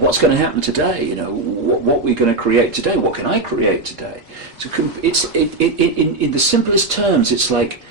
what's going to happen today? You know, what we're going to create today? What can I create today? So in the simplest terms, it's like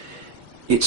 a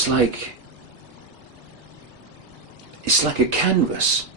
canvas.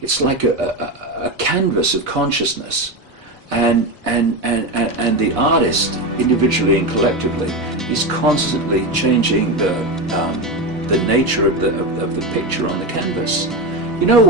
It's like a canvas of consciousness, and the artist, individually and collectively, is constantly changing the nature of the picture on the canvas. You know,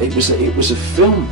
it was a film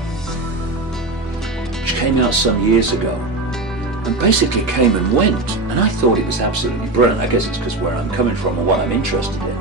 which came out some years ago, and basically came and went, and I thought it was absolutely brilliant. I guess it's because where I'm coming from and what I'm interested in.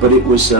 But it was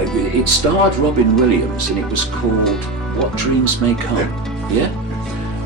it starred Robin Williams, and it was called What Dreams May Come. Yeah,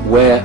where,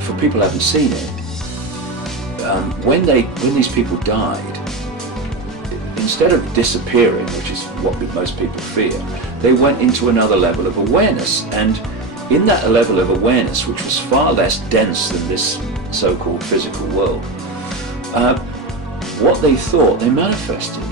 for people who haven't seen it, when these people died, instead of disappearing, which is what most people fear, they went into another level of awareness, and in that level of awareness, which was far less dense than this so-called physical world, what they thought, they manifested.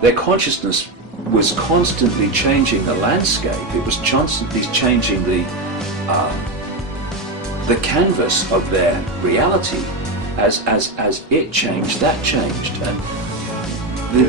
Their consciousness was constantly changing the landscape. It was constantly changing the canvas of their reality. As it changed, that changed. And they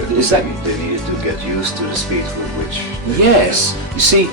needed to get used to the speed with which... Yes. You see,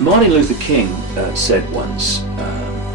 Martin Luther King said once,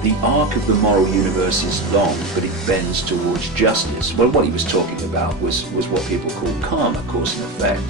the arc of the moral universe is long, but it bends towards justice. Well, what he was talking about was what people call karma, cause and effect.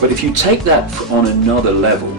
But if you take that on another level,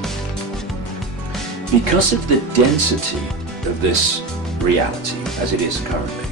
because of the density of this reality as it is currently,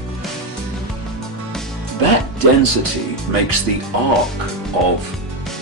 that density makes the arc of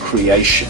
creation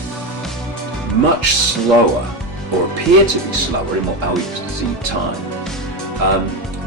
much slower, or appear to be slower in how we see time,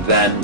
than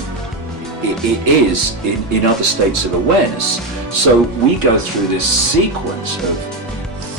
it is in other states of awareness. So we go through this sequence of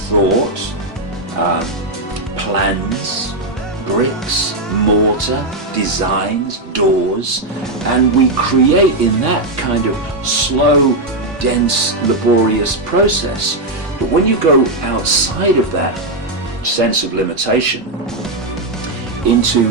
thought, plans, bricks, mortar, designs, doors, and we create in that kind of slow, dense, laborious process. But when you go outside of that sense of limitation into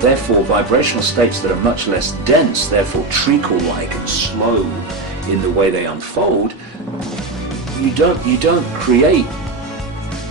therefore vibrational states that are much less dense, therefore treacle-like and slow in the way they unfold, you don't create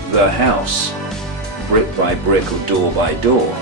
the house brick by brick or door by door.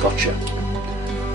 Gotcha.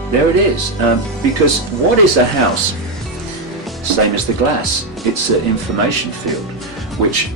There it is. Because what is a house? Same as the glass. It's an information field, which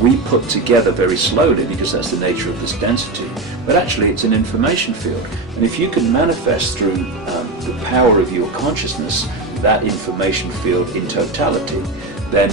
we put together very slowly because that's the nature of this density. But actually, it's an information field, and if you can manifest through the power of your consciousness that information field in totality, then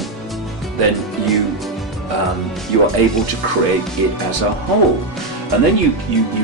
you are able to create it as a whole. And then you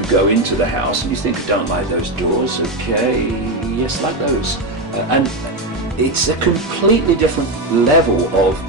go into the house and you think, I don't like those doors. Okay, yes, like those. And it's a completely different level of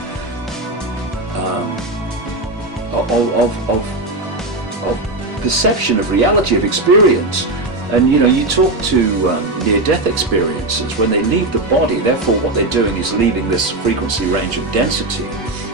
perception of reality, of experience. And you know, you talk to near-death experiencers, when they leave the body, therefore what they're doing is leaving this frequency range of density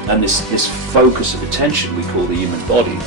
and this focus of attention we call the human body.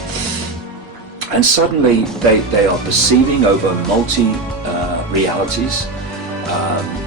And suddenly they are perceiving over multi-realities.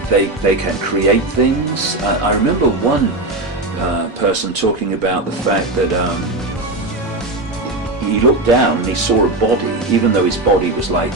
They can create things. I remember one person talking about the fact that he looked down and he saw a body, even though his body was like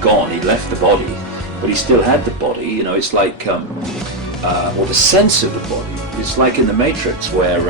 gone, he'd left the body, but he still had the body. You know, it's like, or the sense of the body. It's like in the Matrix where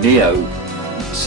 Neo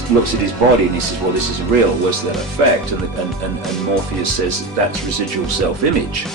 looks at his body and he says, well, this is real, where's that effect? And Morpheus says, that's residual self-image.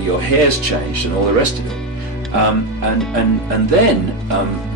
Your hair's changed and all the rest of it. And then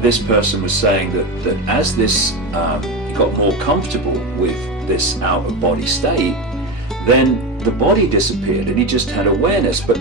this person was saying that as this he got more comfortable with this out-of-body state, then the body disappeared and he just had awareness. But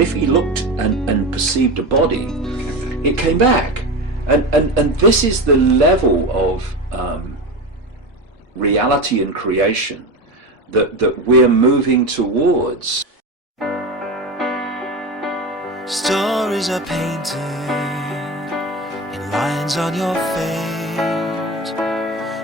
if he looked and perceived a body, it came back. And this is the level of reality and creation that we're moving towards. Stories are painted lines on your face,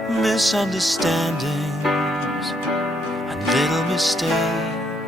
misunderstandings and little mistakes.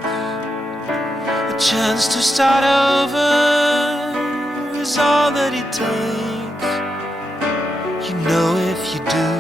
A chance to start over is all that it takes. You know if you do,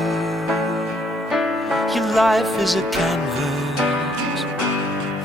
your life is a canvas,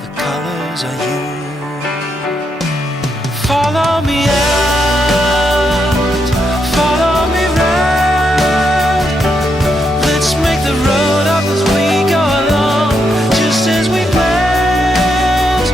the colors are you. Follow me out, follow me round. Let's make the road up as we go along, just as we planned.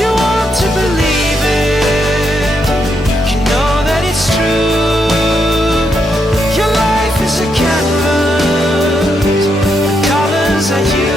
You want to believe it, you know that it's true. Your life is a canvas, the colors are you.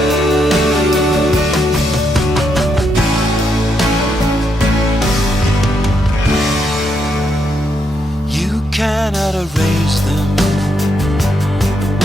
Cannot erase them, the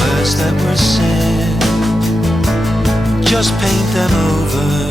words that were said. Just paint them over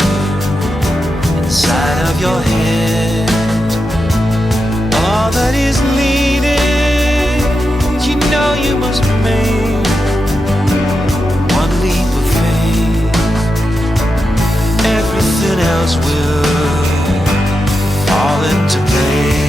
inside of your head. All that is needed, you know you must make one leap of faith. Everything else will fall into place.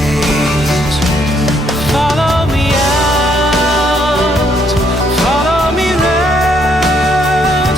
Follow me out, follow me round.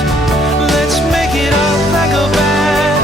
Let's make it up and go back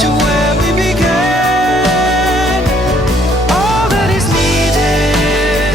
to where we began. All that is needed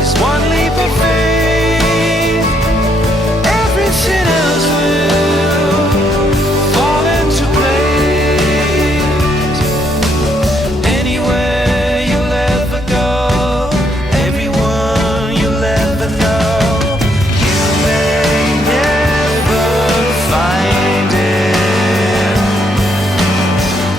is one leap of faith. Everything else will fall into place. Anywhere you'll ever go,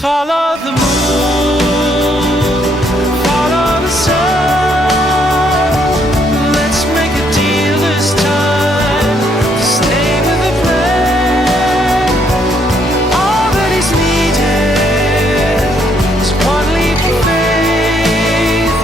follow the moon, follow the sun. Let's make a deal this time to stay with the plan. All that is needed is one leap of faith.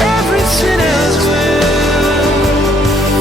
Everything else will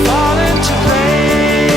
fall into place.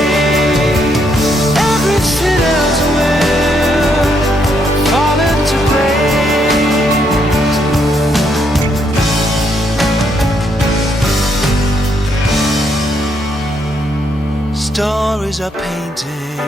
Everything else will fall into place. Stories are painted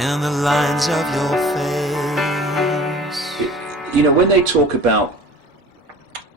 in the lines of your face. You know, when they talk about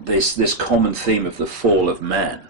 this common theme of the fall of man,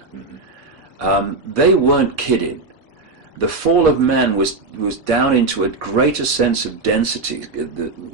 they weren't kidding. The fall of man was down into a greater sense of density,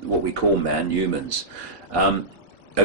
what we call man, humans, a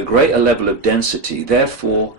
greater level of density, therefore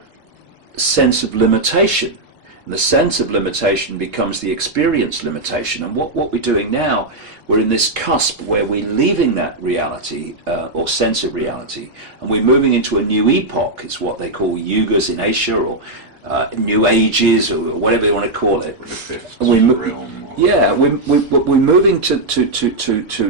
sense of limitation. And the sense of limitation becomes the experience limitation. And what we're doing now, we're in this cusp where we're leaving that reality or sense of reality, and we're moving into a new epoch. It's what they call yugas in Asia, or new ages, or whatever you want to call it. And we're moving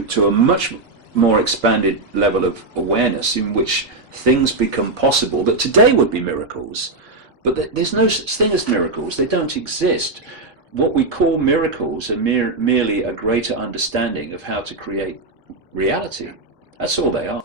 to a much more expanded level of awareness in which things become possible that today would be miracles. But there's no such thing as miracles. They don't exist. What we call miracles are merely a greater understanding of how to create reality. That's all they are.